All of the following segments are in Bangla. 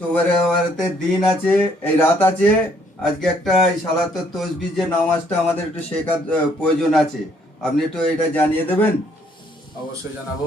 শুক্রবারে দিন আছে, এই রাত আছে। আজকে একটা এই সালাতুত তসবিহ যে নামাজটা আমাদের একটু শেখার প্রয়োজন আছে, আপনি একটু এটা জানিয়ে দেবেন? অবশ্যই জানাবো।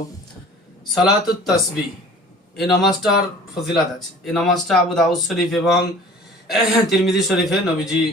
সালাতুত তাসবিহ, এই নামাজটার ফজিলাত আছে। এই নামাজটা আবু দাউদ শরীফ এবং তিরমিজি শরীফে নবীজি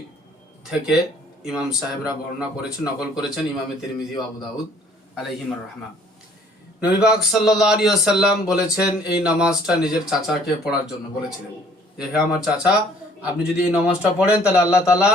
থেকে ইমাম সাহেবরা বর্ণনা করেছেন, নকল করেছেন, ইমামে তিরমিজি ও আবু দাউদ আলাইহিমুর রাহমা। নবী পাক সাল্লাল্লাহু আলাইহি ওয়াসাল্লাম বলেছেন এই নামাজটা নিজের চাচাকে পড়ার জন্য বলেছিলেন যে, হে আমার চাচা, আপনি যদি এই নামাজটা পড়েন তাহলে আল্লাহ তাআলা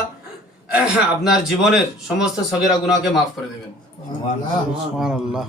আপনার জীবনের সমস্ত সগীরা গুনাহকে মাফ করে দেবেন। সুবহানাল্লাহ।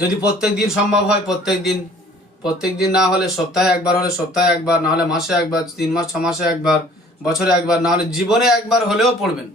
যদি প্রত্যেক দিন সম্ভব হয় প্রত্যেক দিন না হলে সপ্তাহে একবার, হলে সপ্তাহে একবার, না হলে মাসে একবার, 3 মাস 6 মাসে একবার, বছরে একবার, না হলে জীবনে একবার হলেও পড়বেন।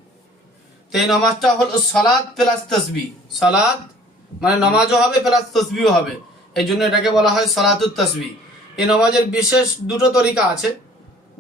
তো এই নামাজটা হলো সালাত প্লাস তাসবিহ। সালাত মানে নামাজও হবে প্লাস তাসবিহও হবে, এই জন্য এটাকে বলা হয় সালাতুত তাসবিহ। এই নামাজের বিশেষ দুটো তরিকা আছে।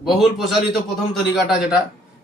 বহুল প্রচারিত প্রথম তরিকাটা যেটা,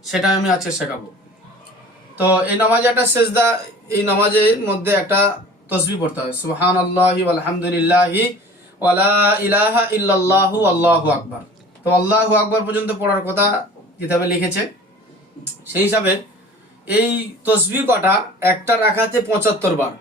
সেটা আমি আজকে শেখাবো। তো এই নামাজে একটা সেজদা, এই নামাজের মধ্যে একটা তসবিহ পড়তে হবে, সুবহানাল্লাহি ওয়ালহামদুলিল্লাহি ওয়ালা ইলাহা ইল্লাল্লাহু আল্লাহু আকবার। তো আল্লাহু আকবার পর্যন্ত পড়ার কথা কিতাবে লিখেছে। সেই হিসাবে এই তসবিহ কটা একটা রাকাতে 75 বার,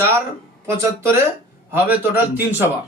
4 75 হবে টোটাল 300 বার।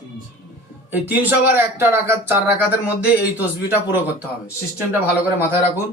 এই 300 বার একটা রাকাত, 4 রাকাতের মধ্যে এই তসবিহটা পুরো করতে হবে। সিস্টেমটা ভালো করে মাথায় রাখুন।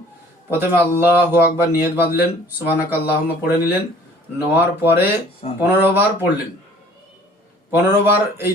প্রথমে আল্লাহু আকবার নিয়ত বাঁধলেন, সুবহানাকাল্লাহুম্মা পড়ে নিলেন, নেওয়ার পরে 15 বার পড়লেন। 15 বার এই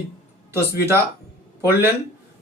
তসবিহটা পড়লেন।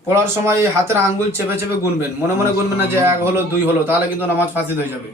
পড়ার সময় এই হাতের আঙ্গুল চেপে চেপে গুনবেন, মনে মনে গুনবেন না যে 1 হলো 2 হলো, তাহলে কিন্তু নামাজ ফাসিদ হয়ে যাবে।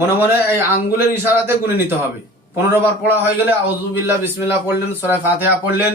মনে মনে এই আঙ্গুলের ইশারাতে গুনে নিতে হবে। 15 বার পড়া হয়ে গেলে আউযু বিল্লাহ বিসমিল্লাহ পড়লেন, সূরা ফাতিহা পড়লেন,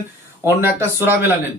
অন্য একটা সূরা মেলালেন।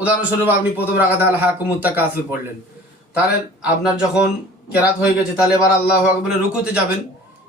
উদাহরণস্বরূপ আপনি প্রথম রাকাতে আল হাকুমুত তাকাসুর পড়লেন, তাহলে আপনার যখন কেরাত হয়ে গেছে, তাহলে এবার আল্লাহু আকবার রুকুতে যাবেন।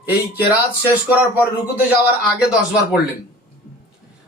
এই কেরাত শেষ করার পর রুকুতে যাওয়ার আগে 10 বার পড়লেন।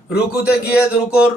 রুকুতে গিয়ে রুকুর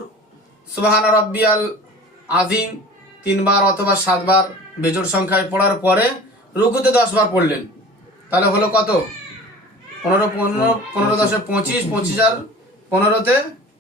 সুবহানা রাব্বিয়াল আযীম 3 বার অথবা 7 বার বেজোড় সংখ্যায় পড়ার পরে রুকুতে 10 বার পড়লেন। তাহলে হলো কত? 15 15 15 10 25, 25 আর 15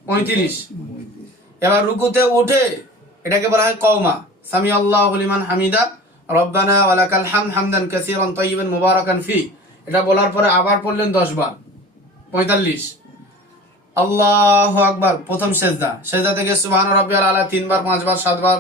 35। এবার রুকুতে উঠে এটাকে বলা হয় কওমা, সামি আল্লাহু লিমান হামিদা রব্বানা ওয়া লাকাল হামদ হামদান কাসীরান তাইয়িবান মুবারাকান ফি। এটা বলার পরে আবার পড়লেন 10 বার, 45। আল্লাহু আকবার প্রথম সেজদা, সেজদা থেকে সুবহান রাব্বিয়াল আলা 3 বার, 5 বার, 7 বার,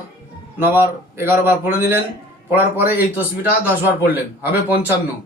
9 বার, 11 বার পড়ে নিলেন। পড়ার পরে এই তাসবিহটা 10 বার পড়লেন, হবে 55।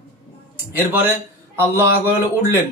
এরপরে আল্লাহু আকবার বলে উঠলেন,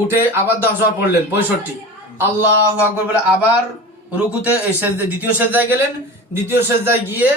উঠে আবার 10 বার পড়লেন, 65। আল্লাহু আকবার বলে আবার রুকুতে এই সেজদা, দ্বিতীয় সেজদায় গেলেন। দ্বিতীয় সেজদায় গিয়ে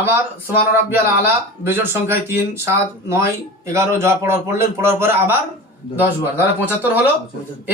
আবার সুবহান রাব্বিয়াল আলা বেজোড় সংখ্যায় 3, 7, 9, 11 যা পড়ার পড়লেন। পড়ার পরে আবার 10 বার, তাহলে 75 হলো।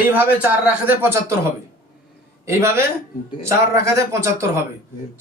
এইভাবে 4 রাকাতে 75 হবে। এইভাবে 4 রাকাতে 75 হবে।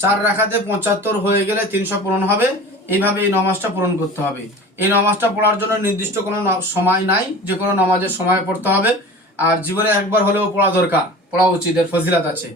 4 রাকাতে 75 হয়ে গেলে 300 পূরণ হবে। এইভাবে এই নামাজটা পূরণ করতে হবে। এই নামাজটা পড়ার জন্য নির্দিষ্ট কোনো সময় নাই, যে কোনো নামাজের সময় পড়তে হবে। আর জীবনে একবার হলেও পড়া দরকার, পড়া উচিত, এর ফজিলত আছে।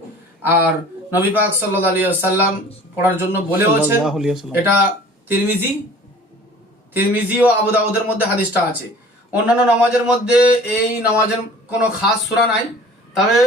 আর নবী পাক সাল্লাল্লাহু আলাইহি ওয়াসাল্লাম পড়ার জন্য বলেওছেন। এটা তিরমিজি ও আবু দাউদের মধ্যে হাদিসটা আছে। অন্যান্য নামাজের মধ্যে এই নামাজের কোনো খাস সূরা নাই, তবে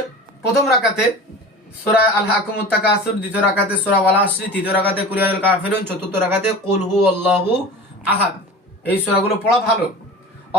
প্রথম রাকাতে সূরা আল হাকুমুত তাকাসুর, দ্বিতীয় রাকাতে সূরা ওয়াল আসর, তৃতীয় রাকাতে কুল ইয়া আইয়ুহাল কাফিরুন, চতুর্থ রাকাতে কুল হুয়াল্লাহু আহাদ। এই সূরাগুলো পড়া ভালো।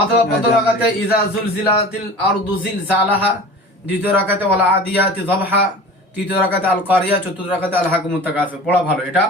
অথবা প্রথম রাকাতে ইযা যুলজিলাতিল আরদু জিলজালাহা, দ্বিতীয় রাকাতে ওয়াল আদিয়াতি যাবহা, তৃতীয় রাকাতে আল কারিয়া, চতুর্থ রাকাতে আল হাকুমুত তাকাসুর পড়া ভালো। এটা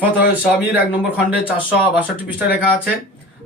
ফতহুস শামির 1 নম্বর খণ্ডে 462 পৃষ্ঠায় লেখা আছে।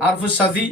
আরফুস সাজি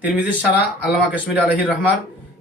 তিরমিজির সারা আল্লামা কাশ্মীরি আলাইহির রহমান,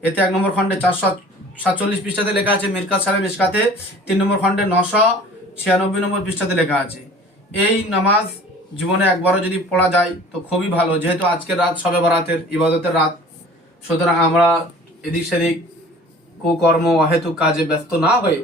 এতে 1 নম্বর খণ্ডে 447 পৃষ্ঠাতে লেখা আছে। মিরকাত সালে মিশকাতে 3 নম্বর খণ্ডে 996 নম্বর পৃষ্ঠাতে লেখা আছে। এই নামাজ জীবনে একবারও যদি পড়া যায় তো খুবই ভালো, যেহেতু আজকের রাত শবে বরাতের ইবাদতের রাত। সুতরাং আমরা এদিক সেদিক কুকর্ম অহেতুক কাজে ব্যস্ত না হয়ে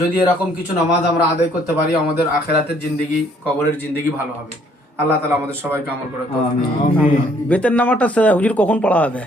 যদি এরকম কিছু নামাজ আমরা আদায় করতে পারি, আমাদের আখেরাতের জিন্দেগি, কবরের জিন্দেগি ভালো হবে। আল্লাহ তাআলা আমাদের সবাইকে আমল করে তৌফিক দান। বেতের নামাজটা হুজুর কখন পড়া হবে?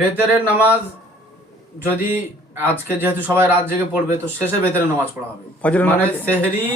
বেতেরের নামাজ যদি আজকে যেহেতু সবাই রাত জেগে পড়বে, তো শেষে বেতেরের নামাজ পড়া হবে। মানে সেহরি,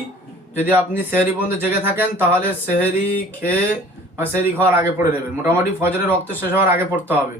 যদি আপনি সেহরি পর্যন্ত জেগে থাকেন তাহলে সেহরি খেয়ে বা সেহরি খাওয়ার আগে পড়ে নেবেন। মোটামুটি ফজরের রক্ত শেষ হওয়ার আগে পড়তে হবে।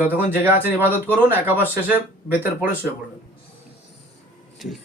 যতক্ষণ জেগে আছেন ইবাদত করুন, একেবারে শেষে বেতের পড়ে শুয়ে পড়বেন। ঠিক।